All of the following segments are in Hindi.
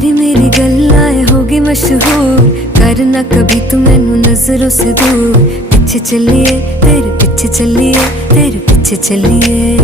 तेरी मेरी गल्लाएं होगी मशहूर, करना कभी तू मैनू नजरों से दूर। पीछे चलिए तेरे पीछे चलिए, तेरे पीछे चलिए।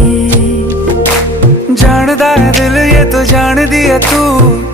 जानदा है दिल ये तो जान दिया तू,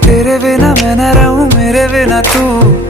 तेरे बिना मैं ना रहूं मेरे बिना तू।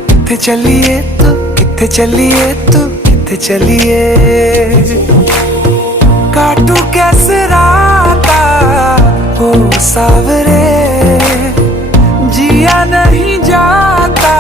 किथे चलिए तू, किथे चलिए तू, किथे चलिए। काटू कैसे राता हो सावरे, जिया नहीं जाता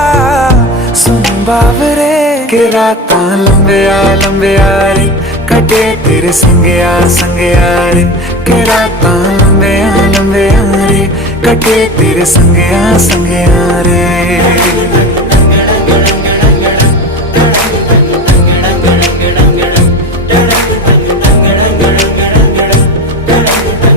सुन बावरे। के राता लंबिया लंबिया रे, कटे तेरे संगया संगया रे। के राता लंबिया लंबिया रे, कटे तेरे संगया संगया रे।